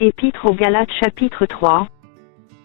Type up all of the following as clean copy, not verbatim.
Épître aux Galates chapitre 3.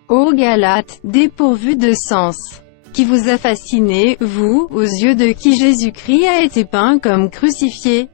Ô Galates, dépourvus de sens, qui vous a fasciné, vous, aux yeux de qui Jésus-Christ a été peint comme crucifié.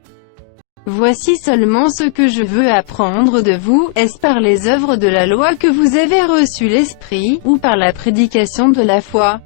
Voici seulement ce que je veux apprendre de vous, est-ce par les œuvres de la loi que vous avez reçu l'Esprit, ou par la prédication de la foi?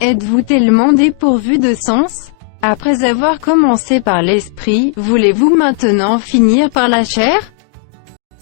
Êtes-vous tellement dépourvus de sens? Après avoir commencé par l'Esprit, voulez-vous maintenant finir par la chair?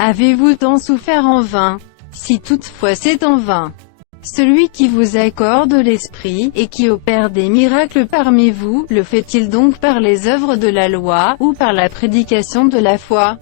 Avez-vous tant souffert en vain? Si toutefois c'est en vain. Celui qui vous accorde l'Esprit, et qui opère des miracles parmi vous, le fait-il donc par les œuvres de la loi, ou par la prédication de la foi?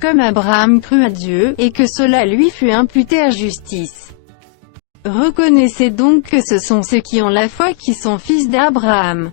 Comme Abraham crut à Dieu, et que cela lui fut imputé à justice. Reconnaissez donc que ce sont ceux qui ont la foi qui sont fils d'Abraham.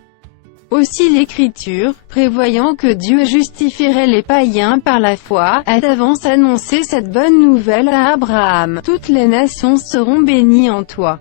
Aussi l'Écriture, prévoyant que Dieu justifierait les païens par la foi, a d'avance annoncé cette bonne nouvelle à Abraham: toutes les nations seront bénies en toi.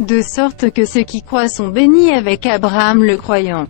De sorte que ceux qui croient sont bénis avec Abraham le croyant.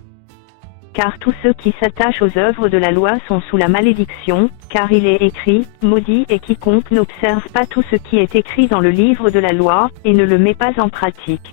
Car tous ceux qui s'attachent aux œuvres de la loi sont sous la malédiction, car il est écrit, maudit est quiconque n'observe pas tout ce qui est écrit dans le livre de la loi, et ne le met pas en pratique.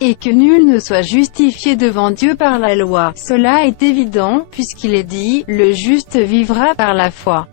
Et que nul ne soit justifié devant Dieu par la loi, cela est évident, puisqu'il est dit, le juste vivra par la foi.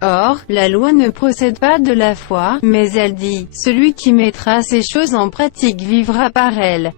Or, la loi ne procède pas de la foi, mais elle dit, celui qui mettra ces choses en pratique vivra par elles.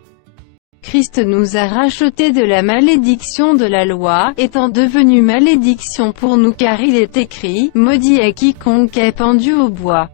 Christ nous a rachetés de la malédiction de la loi, étant devenu malédiction pour nous car il est écrit, maudit est quiconque est pendu au bois.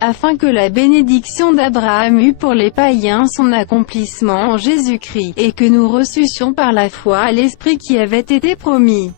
Afin que la bénédiction d'Abraham eût pour les païens son accomplissement en Jésus-Christ, et que nous reçussions par la foi l'Esprit qui avait été promis.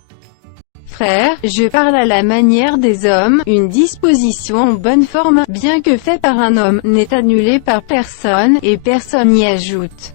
Frères, je parle à la manière des hommes, une disposition en bonne forme, bien que fait par un homme, n'est annulée par personne, et personne n'y ajoute.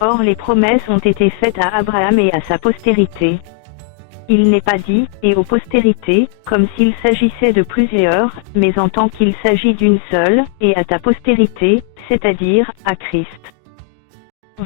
Or les promesses ont été faites à Abraham et à sa postérité. Il n'est pas dit, et aux postérités, comme s'il s'agissait de plusieurs, mais en tant qu'il s'agit d'une seule, et à ta postérité, c'est-à-dire, à Christ.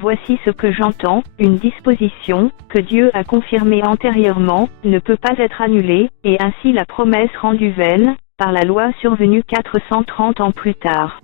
Voici ce que j'entends, une disposition, que Dieu a confirmée antérieurement, ne peut pas être annulée, et ainsi la promesse rendue vaine, par la loi survenue 430 ans plus tard.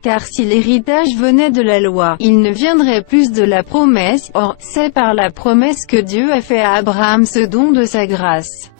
Car si l'héritage venait de la loi, il ne viendrait plus de la promesse, or, c'est par la promesse que Dieu a fait à Abraham ce don de sa grâce.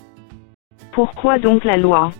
Pourquoi donc la loi?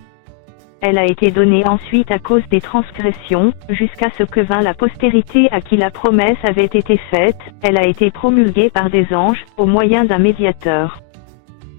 Elle a été donnée ensuite à cause des transgressions, jusqu'à ce que vint la postérité à qui la promesse avait été faite, elle a été promulguée par des anges, au moyen d'un médiateur.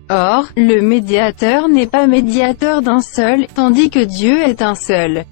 Or, le médiateur n'est pas médiateur d'un seul, tandis que Dieu est un seul.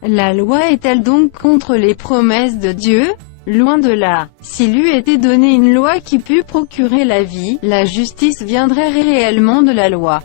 La loi est-elle donc contre les promesses de Dieu? Loin de là. S'il eût été donné une loi qui pût procurer la vie, la justice viendrait réellement de la loi.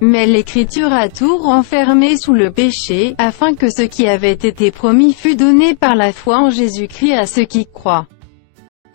Mais l'Écriture a tout renfermé sous le péché, afin que ce qui avait été promis fût donné par la foi en Jésus-Christ à ceux qui croient.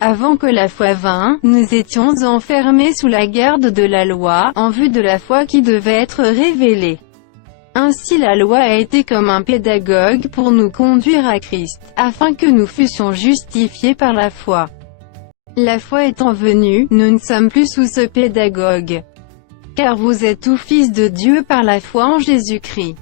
Avant que la foi vînt, nous étions enfermés sous la garde de la loi, en vue de la foi qui devait être révélée. Ainsi la loi a été comme un pédagogue pour nous conduire à Christ, afin que nous fussions justifiés par la foi. La foi étant venue, nous ne sommes plus sous ce pédagogue. Car vous êtes tous fils de Dieu par la foi en Jésus-Christ.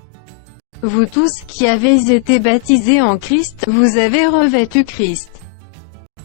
Vous tous, qui avez été baptisés en Christ, vous avez revêtu Christ.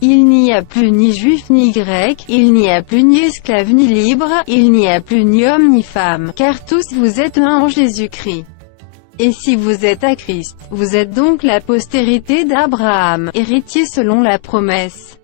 Il n'y a plus ni juif ni grec, il n'y a plus ni esclave ni libre, il n'y a plus ni homme ni femme, car tous vous êtes un en Jésus-Christ. Et si vous êtes à Christ, vous êtes donc la postérité d'Abraham, héritier selon la promesse.